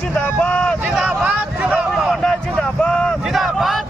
जिंदाबाद जिंदाबाद जिंदाबाद जिंदाबाद जिंदाबाद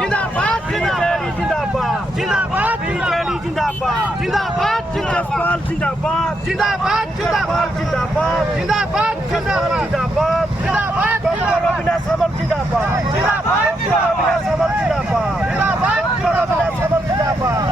जिंदाबाद जिंदाबाद जिंदाबाद जिंदाबाद बीजेडी जिंदाबाद जिंदाबाद जिंदाबाद जिंदाबाद जिंदाबाद जिंदाबाद जिंदाबाद जिंदाबाद जिंदाबाद जिंदाबाद रविना सबल जिंदाबाद जिंदाबाद रविना सबल जिंदाबाद जिंदाबाद रविना सबल जिंदाबाद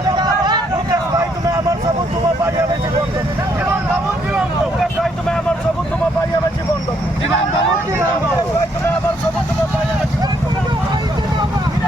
मुकेश भाई तुम्हें अमर सबूत तुम पाइया में जीवन दो जीवन बाबू जीवन दो मुकेश भाई तुम्हें अमर सबूत तुम पाइया में जीवन दो जीवन बाबू जीवन दो तुम्हें अमर सबूत तुम पाइया में जीवन दो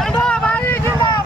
जिंदाबाद जिंदाबाद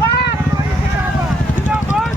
जिंदाबाद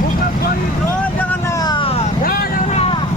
मुकेश भाई जय जगन्नाथ जय जगन्नाथ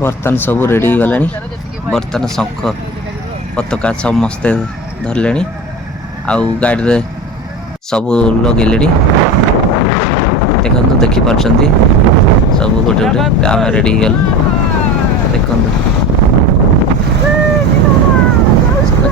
बर्तन सब रेडी गला बर्तन शंख पताका समस्ते धरले आउ गाड़ी रे सब लगे देखो देखिपार सब गोटे गोटे आम रेडी गल देखो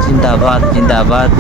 जिंदाबाद जिंदाबाद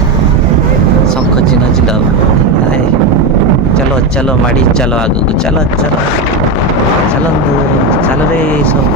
शंख चिन्ह जिंदाबाद चलो चलो माड़ी चलो आगू चलो चलो चलो चलो रे सब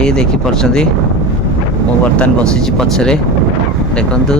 ये देखी पार्टी मु बर्तमान बसी पछरे देखु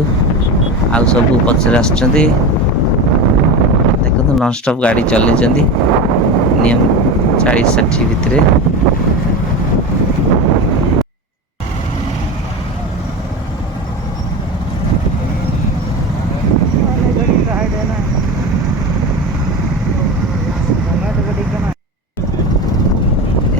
आउ सब पछरे आसुँच देखो नॉन स्टॉप गाड़ी चल नियम 40-60 भितर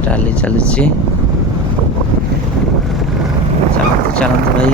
रैली चलुची चलते चलते भाई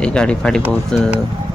ये गाड़ी फाड़ी बहुत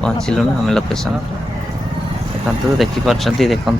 पहुँचल आम लोकेशन देखु देखिपार देखु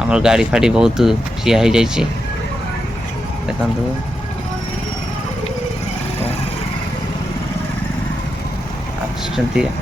आम गाड़ी फाड़ी बहुत ठिया हो जाइए देखु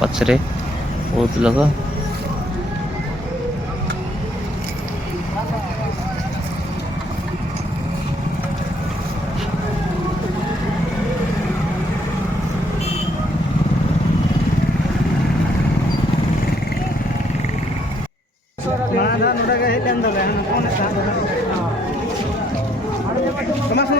पछरे बहुत लोग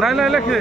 नहीं नहीं लिखे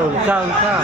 उल्का उल्का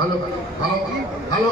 हेलो हेलो हेलो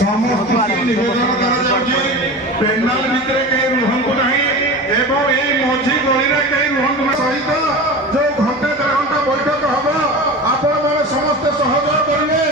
समस्त निवेदन पेंडाल भितर कहीं रुहतु ना एवं ये मझी गली कहीं रुहतु सहित जो घंटे 1.5 घंटा बैठक हम आपण मैंने समस्ते सहयोग करेंगे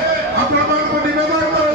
आपण मानक निवेदन कर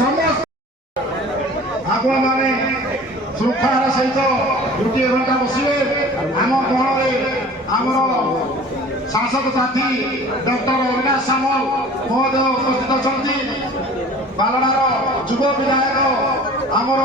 समस्त आपण मैंने श्रृंखलार सहित 2 घंटा बसवे आम गहण आमर सांसद साथी डॉक्टर अविनाश सामल महोदय उपस्थित अच्छा बालनार युव विधायक आमर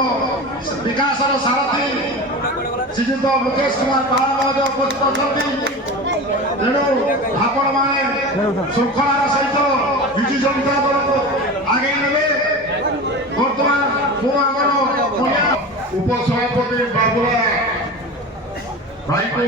विकास सारथी श्रीजुत मुकेश कुमार पाल महोदय उपस्थित अच्छा तेणु आपण मैंने श्रृंखलार सहित विजु जनता दल को आगे ने बर्तमान उपसभापति बाबुला भाई को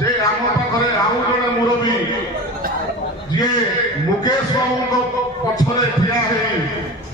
से आम पाखे आउ जड़े मुरबी जी मुकेश बाबू पछरे ठिया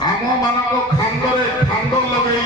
आम मान खांदे खांद लगे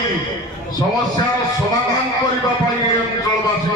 समस्यार समाधान करने अंचलवासी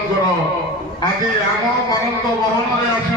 आज आम मान बहन में आसी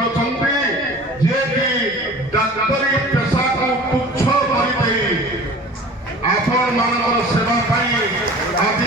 जे कि डाक्तरी पेशा को तुच्छ कर आपण मान सेवा आज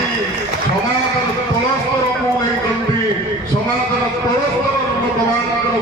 समाज तलस्तर को नहीं समाजर तलस्तर लोक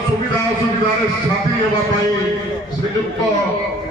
सुविधा असुविधार साथी होगापी श्रीजुक्त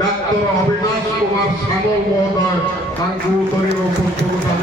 डाक्तर अविनाश कुमार सामल महोदय दलीय पुष्पगुच्छा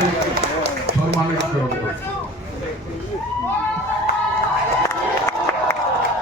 सम्मानित करते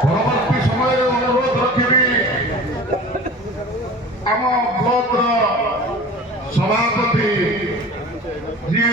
परवर्ती समय अनुरोध रखी आम ब्लॉक सभापति जी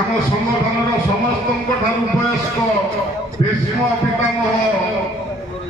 आम संगठन समस्त वयस्क भीष्म पितामह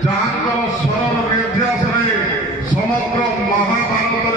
जहाँ सरल निर्यास समग्र महाभारत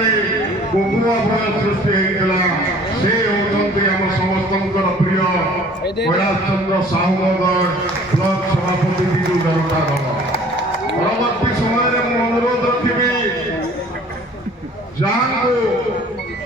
कुकुर भय सृष्टि होता से होती आम समस्त प्रिय कैलाश चंद्र साहू महोदय ब्लॉक सभापति विजु जनता दल परवर्ती समय अनुरोध रखी जहाँ को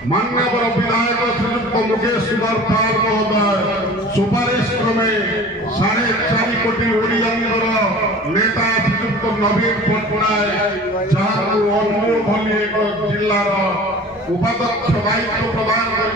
मान्यवर विधायक श्रीयुक्त मुकेश कुमार पाल महोदय सुपारिश क्रमे 4.5 कोटी ओडियांगर नेता श्रीयुक्त नवीन पट्टनायक जहाँ अनुमोल भली एक जिलार उपाध्यक्ष दायित्व प्रदान कर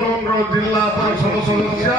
जोन जिला परिषद सदस्य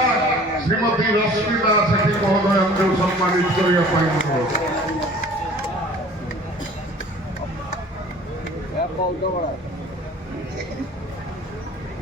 श्रीमती रश्मिता सेठी महोदय को सम्मानित करने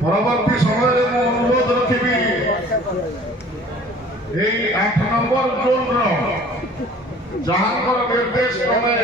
परवर्ती समय अनुरोध रखी 8 नंबर जोन जहाँ निर्देश क्रमे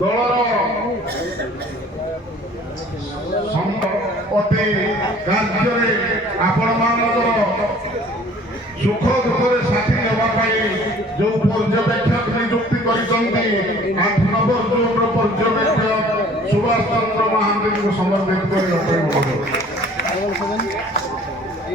दलर ଅତି କାର୍ଯ୍ୟରେ ଆପଣମାନଙ୍କର ସୁଖ ଦୁଃଖରେ ସାଥୀ ନେବା ପାଇଁ ଯେଉଁ ପର୍ଯ୍ୟବେକ୍ଷକ ନିଯୁକ୍ତି କରିଛନ୍ତି 8 ନମ୍ବର ଜୋନ୍ର ପର୍ଯ୍ୟବେକ୍ଷକ ସୁଭାଷ ଚନ୍ଦ୍ର ମହାନ୍ତିଙ୍କୁ ସମର୍ପିତ କରି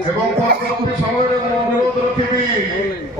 ଏବଂ ପରବର୍ତ୍ତୀ ସମୟରେ ମୁଁ ଅନୁରୋଧ ରଖିବି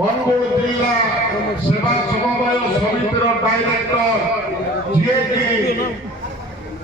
ଅନୁଗୁଳ ଜିଲ୍ଲା ସେବା ସମବାୟ ସମିତିର ଡାଇରେକ୍ଟର ଯିଏକି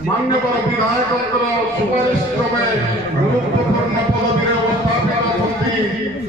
ମାନ୍ୟବର ବିଧାୟକଙ୍କର ସୁପାରିଶ କ୍ରମେ ଗୁରୁତ୍ୱପୂର୍ଣ୍ଣ ପଦବୀରେ ଅବସ୍ଥାପିତ ଅଛନ୍ତି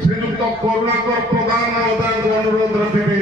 ଶ୍ରୀଯୁକ୍ତ କରୁଣାକର ପ୍ରଧାନ ମହୋଦୟଙ୍କୁ ଅନୁରୋଧ ରଖିବି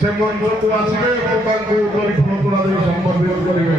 ସେ ମଞ୍ଚକୁ ଆସିବେ ଏବଂ ତାଙ୍କୁ ପରିପୂର୍ଣ୍ଣ ତୁଳା ଦେଇ ସମ୍ବୋଧିତ କରିବେ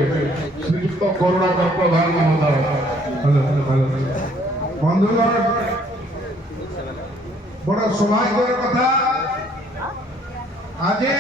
ଶ୍ରୀଯୁକ୍ତ କରୁଣାକର ପ୍ରଧାନ ମହୋଦୟ। ବନ୍ଧୁଗଣ ବଡ଼ ସୌଭାଗ୍ୟର କଥା ଆଜି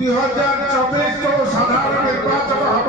2024 जो साधारण निर्वाचन हम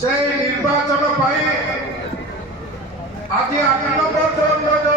से निर्वाचन पाई आज 8 नंबर जोन जो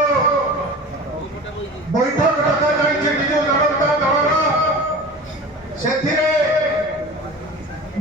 बैठक डका जाइए विजु जनता दल से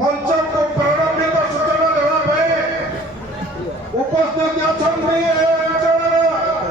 मंच को प्रारंभिक सूचना देवाई उपस्थित अच्छा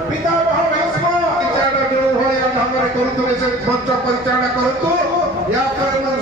पितामह भीष्म जो भाई ढंग करुले से मंच परिचालना करूँ या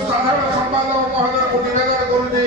साधारण संपादक महोदय को निवेदन करुँगी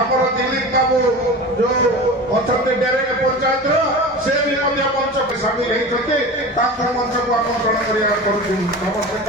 आमर दिलीप बाबू जो अच्छा डेरेक पंचायत से भी मंच में सामिल होती मंच को आमंत्रण करुँ समस्त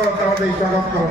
स्वागत कर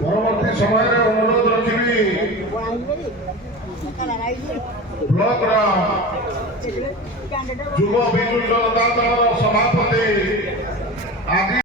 ପରବର୍ତ୍ତୀ ସମୟରେ ଅନୁରୋଧ ରଖିବି ବ୍ଲକର ଯୁବ ବିଜୁ ଜନତା ଦଳର ସଭାପତି ଆଦି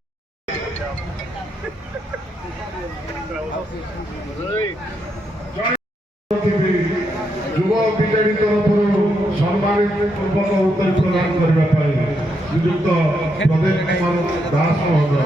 ଯୁବ ବିଜେଡି ତରଫରୁ ସମ୍ମାନିତ ପୂର୍ବକ ଉତ୍ତର ପ୍ରଦାନ କରିବା ପାଇଁ ଶ୍ରୀଯୁକ୍ତ ପ୍ରଦୀପ କୁମାର ଦାସ ମହୋଦୟ।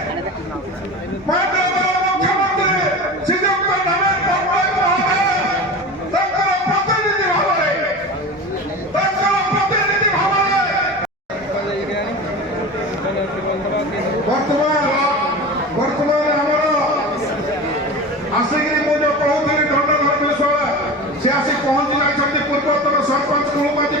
पूर्वतन सरपंच कुलपति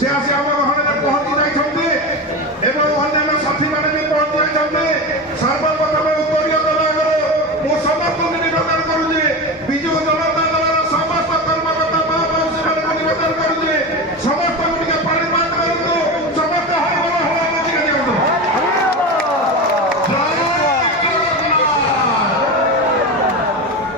से आसी आम घर पहुंची जाती अन्य साथी मैंने भी पहुंची जाती सर्वप्रथम उत्तरीय दल मु समस्त निवेदन करुँगी विजु जनता दल समस्त कर्मकर्ता महापुरुष को निवेदन करुँगी समस्त गुड़िया पाणीपात करूँ समस्त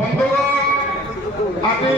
बंधुगण आदि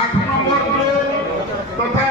8 नंबर तथा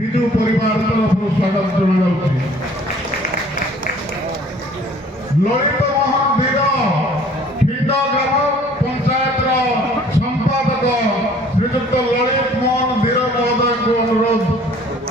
विजु परिवार तरफ स्वागत जनाऊँ। ललित मोहन धीर खिंड ग्राम पंचायत संपादक श्रीजुक्त ललित मोहन धीर महोदय को अनुरोध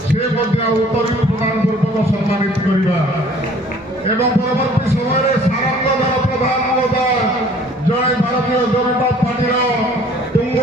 से उत्तरी प्रदान पूर्वक सम्मानित करने एवं परवर्ती समय सारंग दल प्रधान महोदय जय भारतीय जनता पार्टी तुंग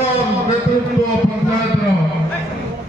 नेतृत्व पंचायत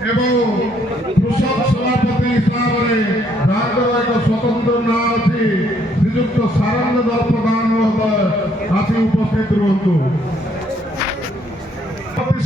एवं कृषक सभापति हिसाब से एक स्वतंत्र ना अच्छी श्रीजुक्त सारंग दल प्रधान महोदय आसी उपस्थित रुहतु।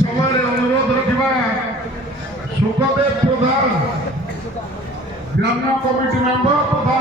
समय अनुरोध रखा सुखदेव प्रधान ग्राम्य कमिटी मेंबर तथा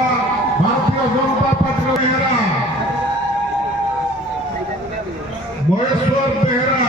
भारतीय जनता पार्टी बेहरा महेश्वर बेहरा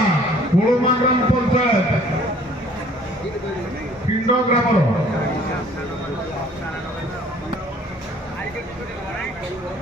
कोड़मा ग्राम पंचायत खिंड ग्राम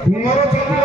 कुमार चंद्र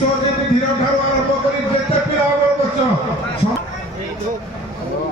ବିଶ୍ୱଜିତ ଧୀର ଠାରୁ ଆରମ୍ଭ କରି ଯେତେ ପିଲା ଆମର ବସ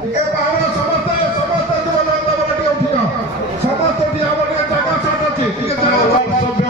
ଟିକେ ବାହାର ସମସ୍ତେ ସମସ୍ତେ ଯୁବଜନତା ମାନେ ଟିକେ ଉଠିଲ ସମସ୍ତେ ଟିକେ ଆମର ଟିକେ ଜାଗା ସଟ ଅଛି ଟିକେ ସଭ୍ୟ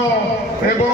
ଏବଂ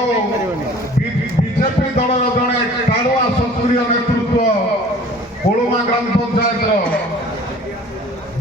ବିଜେପି ଦଳର ଜଣେ ଟାଣୁଆ ସକ୍ରିୟ ନେତୃତ୍ୱ କୋଳୁମା ଗ୍ରାମ ପଞ୍ଚାୟତର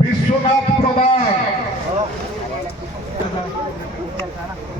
ବିଶ୍ୱନାଥ ପ୍ରଧାନ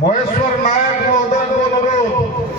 ମହେଶ୍ୱର ନାୟକ ମହୋଦୟଙ୍କ ଅନୁରୋଧ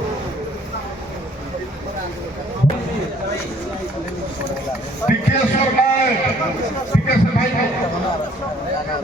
टिकेश्वर नायक टिकेश्वर भाई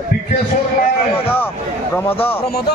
टिकेश्वर नायक प्रमोद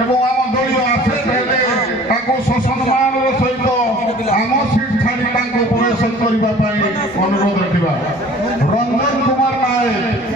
এবং আমার দলীয় আছে তাহলে তাকে সসম্মানর সহিত আম সিট ছাড়ি তাকে প্রবেশ করা অনুরোধ রাখা রঞ্জন কুমার নায়ক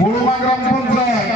গুড়ুমা গ্রাম পঞ্চায়েত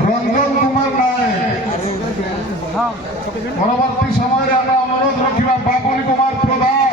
রঞ্জন কুমার নায়ক পরবর্তী সময়ে আমরা অনুরোধ রাখা বাবুলি কুমার প্রধান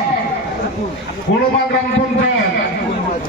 গুড়ুমা গ্রাম পঞ্চায়েত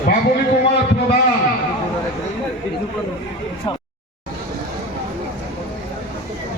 বাবুলি কুমার প্রধান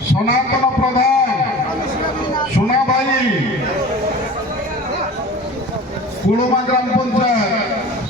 সনাতন প্রধান সোনাবাই গুড়ুমা গ্রাম পঞ্চায়েত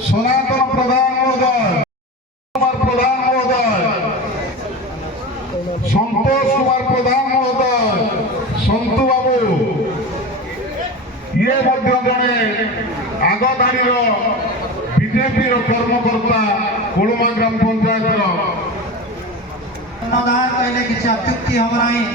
সনাতন প্রধান মহোদয় কুমার প্রধান মহোদয় সন্তোষ কুমার প্রধান মহোদয় সন্তু বাবু ইয়ে মধ্য জনে আগ ধাড়ির বিজেপির কর্মকর্তা কোলমা গ্রাম পঞ্চায়েতর अनुदान कहले किसी अत्युक्ति हम नहीं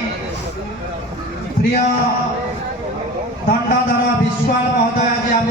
प्रिय दंडधर विश्वाल महोदय आज आम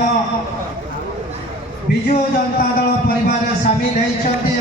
विजु जनता दल परिवार सामिल होती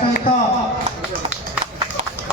सहित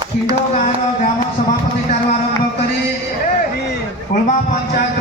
खिंड गाँव ग्राम सभापति आरंभ कर कोलमा पंचायत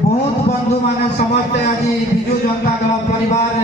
बहुत बंधु मान समस्ते आज विजु जनता दल परिवार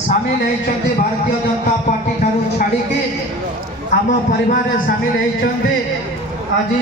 सामिल होती भारतीय जनता पार्टी ठारू छाड़ी आम परिवार सामिल होती आज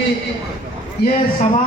ये सभा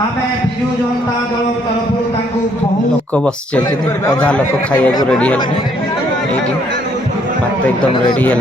आम विजु जनता दल तरफ बहुत लोक बस अधा लोक खाइबा रेडी है भात एकदम रेडी है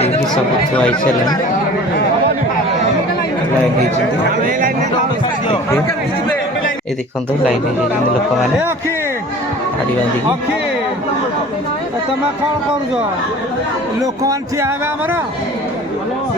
देखो सब थुआई सारे ये देखो लाइन लोक मैंने गाड़ी बांधिक तुम कौन कर लोक ठिया हे आमर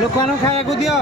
लोक खाया दियो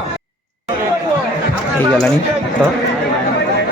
गलानी तो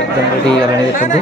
एकदम रेडी गलानी देखते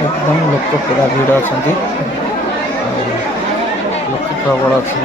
एकदम लोक पूरा भीड़ अच्छा लोक प्रबल अच्छा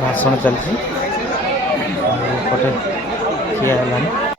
भाषण चलती खिया है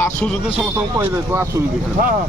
आसु जदि समस्त कहीदे तो आसु हाँ